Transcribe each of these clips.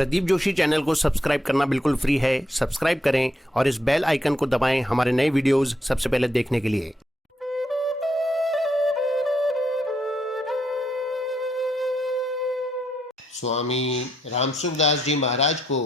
Pradeep Joshi channel को subscribe करना बिल्कुल फ्री है। सब्सक्राइब करें और इस बेल आइकन को दबाएं हमारे नए वीडियोस सबसे पहले देखने के लिए। स्वामी रामसुखदास जी महाराज को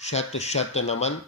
शत शत नमन।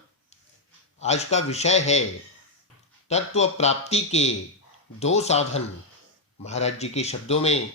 आज का विषय है तत्व प्राप्ति के दो साधन। महाराज जी के शब्दों में,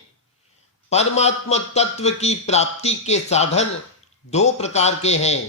परमात्मा तत्व की प्राप्ति के साधन दो प्रकार के हैं,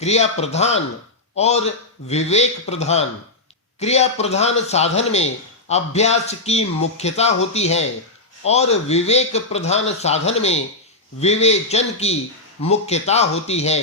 क्रिया प्रधान और विवेक प्रधान। क्रिया प्रधान साधन में अभ्यास की मुख्यता होती है और विवेक प्रधान साधन में विवेचन की मुख्यता होती है।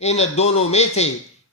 इन दोनों में से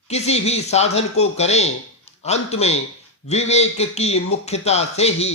किसी भी साधन को करें, अंत में विवेक की मुख्यता से ही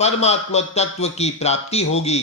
परमात्मा तत्व की प्राप्ति होगी।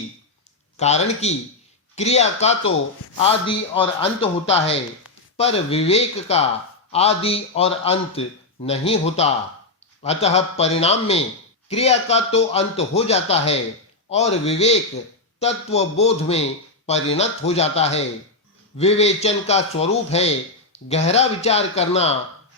कारण कि क्रिया का तो आदि और अंत होता है, पर विवेक का आदि और अंत नहीं होता। अतः परिणाम में क्रिया का तो अंत हो जाता है और विवेक तत्व बोध में परिणत हो जाता है। विवेचन का स्वरूप है गहरा विचार करना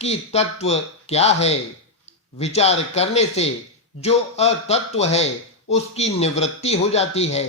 कि तत्व क्या है। विचार करने से जो अतत्व है उसकी निवृत्ति हो जाती है।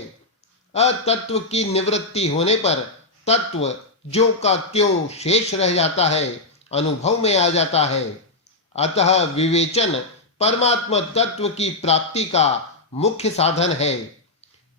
अतत्व की निवृत्ति होने पर तत्व जो का त्यों शेष रह जाता है, अनुभव में आ जाता है। अतः विवेचन परमात्मा तत्व की प्राप्ति का मुख्य साधन है।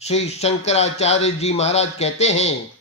श्री शंकराचार्य जी महाराज कहते हैं,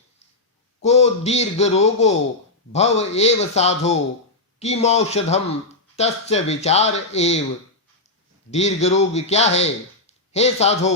को दीर्घ रोगो भव एव साधो किमौषधम तस्य विचार एव। दीर्घ रोग क्या है? हे साधो,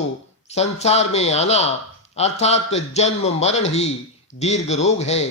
संसार में आना अर्थात जन्म मरण ही दीर्घ रोग है।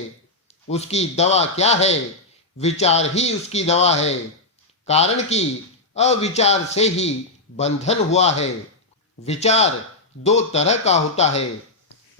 उसकी दवा क्या है? विचार ही उसकी दवा है। कारण कि अविचार से ही बंधन हुआ है। विचार दो तरह का होता है,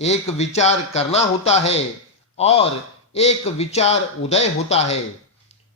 एक विचार करना होता है और एक विचार उदय होता है।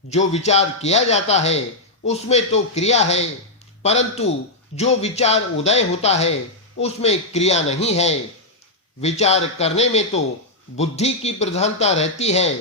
जो विचार किया जाता है उसमें तो क्रिया है, परंतु जो विचार उदय होता है उसमें क्रिया नहीं है। विचार करने में तो बुद्धि की प्रधानता रहती है,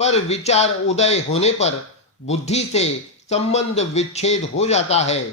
पर विचार उदय होने पर बुद्धि से संबंध विच्छेद हो जाता है।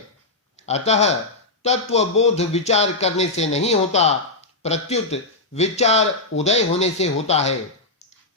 अतः तत्वबोध विचार करने से नहीं होता, प्रत्युत विचार उदय होने से होता है।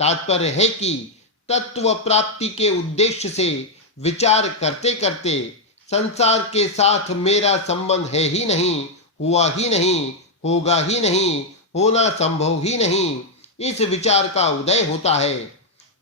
तात्पर्य है कि तत्व प्राप्ति के उद्देश्य से विचार करते करते संसार के साथ मेरा संबंध है ही नहीं, हुआ ही नहीं, होगा ही नहीं, होना संभव ही नहीं, इस विचार का उदय होता है।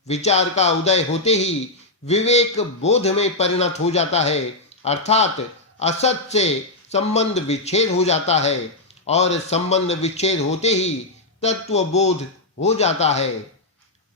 विचार का उदय होते ही विवेक बोध में परिणत हो जाता है, अर्थात असत से संबंध विच्छेद हो जाता है और संबंध विच्छेद होते ही तत्व बोध हो जाता है।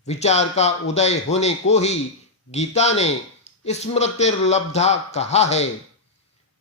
विचार का उदय होने को ही गीता ने स्मृतिर्लब्धा कहा है।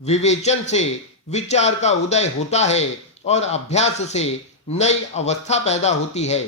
विवेचन से विचार का उदय होता है और अभ्यास से नई अवस्था पैदा होती है।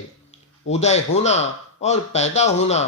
उदय होना और पैदा होना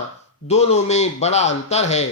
दोनों में बड़ा अंतर है।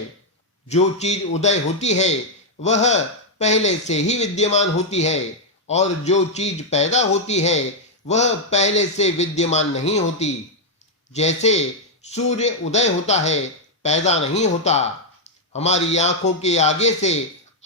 जो चीज उदय होती है वह पहले से ही विद्यमान होती है और जो चीज पैदा होती है वह पहले से विद्यमान नहीं होती। जैसे सूर्य उदय होता है, पैदा नहीं होता। हमारी आंखों के आगे से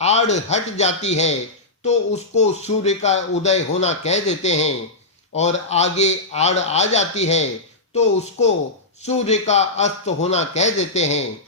आड़ हट जाती है तो उसको सूर्य का उदय होना कह देते हैं, और आगे आड़ आ जाती है तो उसको सूर्य का अस्त होना कह देते हैं।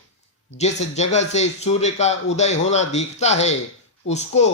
जिस जगह से सूर्य का उदय होना दिखता है उसको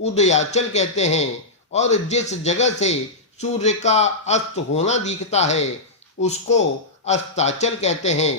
उदयाचल कहते हैं, और जिस जगह से सूर्य का अस्त होना दिखता है उसको अस्ताचल कहते हैं।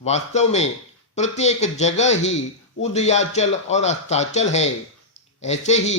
वास्तव में प्रत्येक जगह ही उदयाचल और अस्ताचल है। ऐसे ही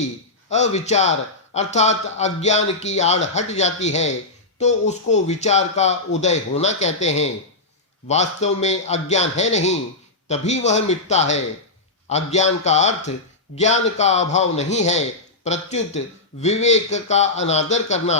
अविचार अर्थात अज्ञान की आड़ हट जाती है तो उसको विचार का उदय होना कहते हैं। वास्तव में अज्ञान है नहीं, तभी वह मिटता है। अज्ञान का अर्थ ज्ञान का अभाव नहीं है, प्रत्युत विवेक का अनादर करना,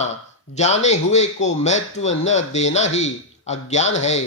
जाने हुए को महत्व न देना ही अज्ञान है।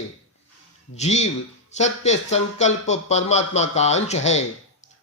जीव सत्य संकल्प परमात्मा का अंश है।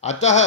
अतः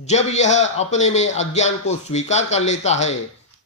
जब यह अपने में अज्ञान को स्वीकार कर लेता है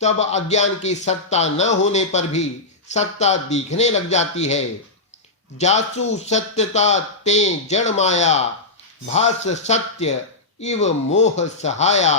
तब अज्ञान की सत्ता न होने पर भी सत्ता दिखने लग जाती है। जासु सत्यता ते जड़ माया, भास सत्य इव मोह सहाया।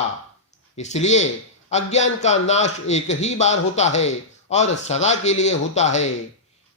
इसलिए अज्ञान का नाश एक ही बार होता है और सदा के लिए होता है।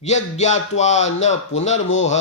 यज्ञात्वा न पुनर्मोह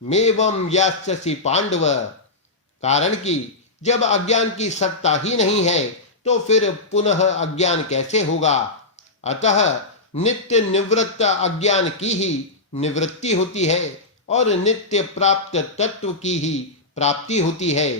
मेवं यास्यसि पांडव। कारण कि जब अज्ञान की सत्ता ही नहीं है तो फिर पुनः अज्ञान कैसे होगा। अतः नित्य निवृत्त अज्ञान की ही निवृत्ति होती है और नित्य प्राप्त तत्व की ही प्राप्ति होती है।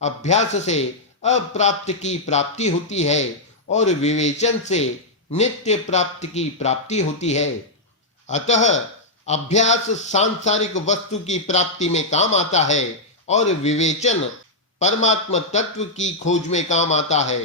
अभ्यास से अप्राप्त की प्राप्ति होती है और विवेचन से नित्य प्राप्त की प्राप्ति होती है। अतः अभ्यास सांसारिक वस्तु की प्राप्ति में काम आता है और विवेचन परमात्मा तत्व की खोज में काम आता है।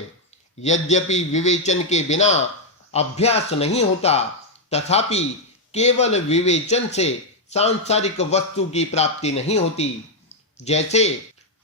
यद्यपि विवेचन के बिना अभ्यास नहीं होता, तथापि केवल विवेचन से सांसारिक वस्तु की प्राप्ति नहीं होती। जैसे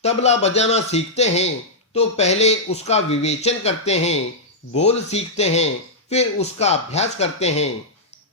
तबला बजाना सीखते हैं तो पहले उसका विवेचन करते हैं, बोल सीखते हैं, फिर उसका अभ्यास करते हैं।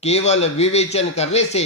केवल विवेचन करने से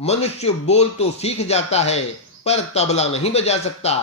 मनुष्य बोल तो सीख जाता है पर तबला नहीं बजा सकता,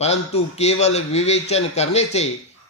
परंतु केवल विवेचन करने से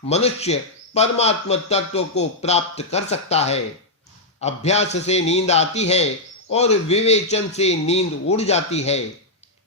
मनुष्य परमात्मा तत्व को प्राप्त कर सकता है। अभ्यास से नींद आती है और विवेचन से नींद उड़ जाती है।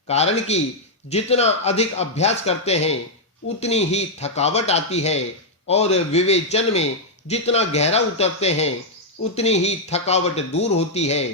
कारण कि जितना अधिक अभ्यास करते हैं उतनी ही थकावट आती है और विवेचन में जितना गहरा उतरते हैं उतनी ही थकावट दूर होती है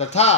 तथा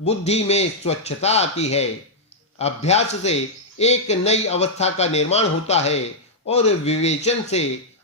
बुद्धि में स्वच्छता आती है। अभ्यास से एक नई अवस्था का निर्माण होता है और विवेचन से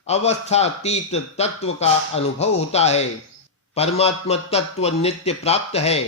अवस्थातीत तत्व का अनुभव होता है। परमात्मा तत्व नित्य प्राप्त है,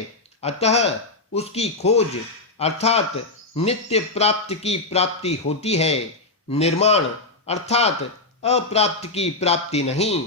अतः उसकी खोज अर्थात नित्य प्राप्त की प्राप्ति होती है, निर्माण अर्थात अप्राप्त की प्राप्ति नहीं।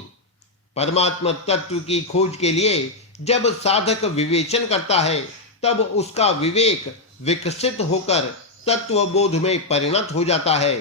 परमात्मा तत्व की खोज के लिए जब साधक विवेचन करता है तब उसका विवेक विकसित होकर तत्वबोध में परिणत हो जाता है,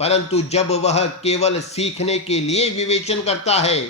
परंतु जब वह केवल सीखने के लिए विवेचन करता है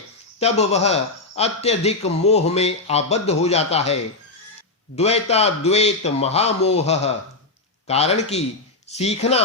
तब वह अत्यधिक मोह में आबद्ध हो जाता है। द्वैता द्वैत महामोह। कारण कि सीखना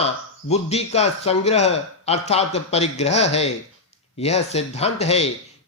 बुद्धि का संग्रह अर्थात परिग्रह है। यह सिद्धांत है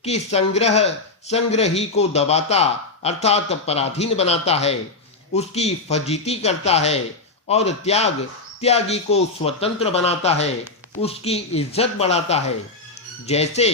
कि संग्रह संग्रही को दबाता अर्थात पराधीन बनाता है, उसकी फजीती करता है, और त्याग त्यागी को स्वतंत्र बनाता है, उसकी इज्जत बढ़ाता है। जैसे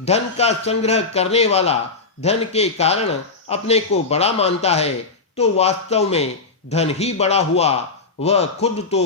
धन का संग्रह करने वाला धन के कारण अपने को बड़ा मानता है तो वास्तव में धन ही बड़ा हुआ, वह खुद तो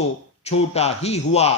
छोटा ही हुआ।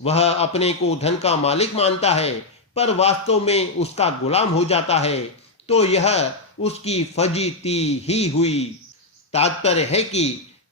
वह अपने को धन का मालिक मानता है पर वास्तव में उसका गुलाम हो जाता है, तो यह उसकी फजीती ही हुई। तात्पर्य है कि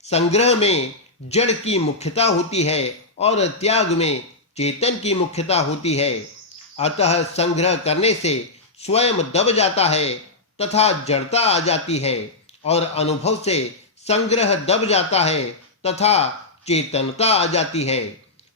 संग्रह में जड़ की मुख्यता होती है और त्याग में चेतन की मुख्यता होती है। अतः संग्रह करने से स्वयं दब जाता है तथा जड़ता आ जाती है और अनुभव से संग्रह दब जाता है तथा चेतनता आ जाती है।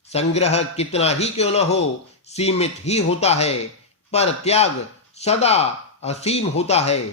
संग्रह कितना ही क्यों न हो सीमित ही होता है, पर त्याग सदा असीम होता है।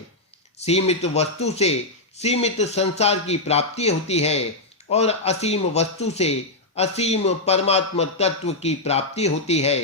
सीमित वस्तु से सीमित संसार की प्राप्ति होती है और असीम वस्तु से असीम परमात्मा तत्व की प्राप्ति होती है।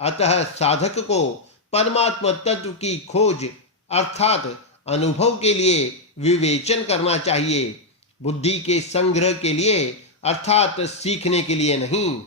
अतः साधक को परमात्मा तत्व की खोज अर्थात अनुभव के लिए विवेचन करना चाहिए, बुद्धि के संग्रह के लिए अर्थात सीखने के लिए नहीं।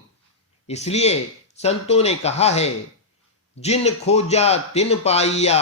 इसलिए संतों ने कहा है, जिन खोजा तिन पाइया,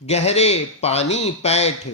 गहरे पानी पैठ,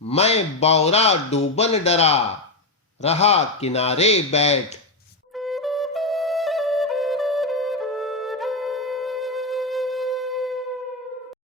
मैं बौरा डूबन डरा, रहा किनारे बैठ।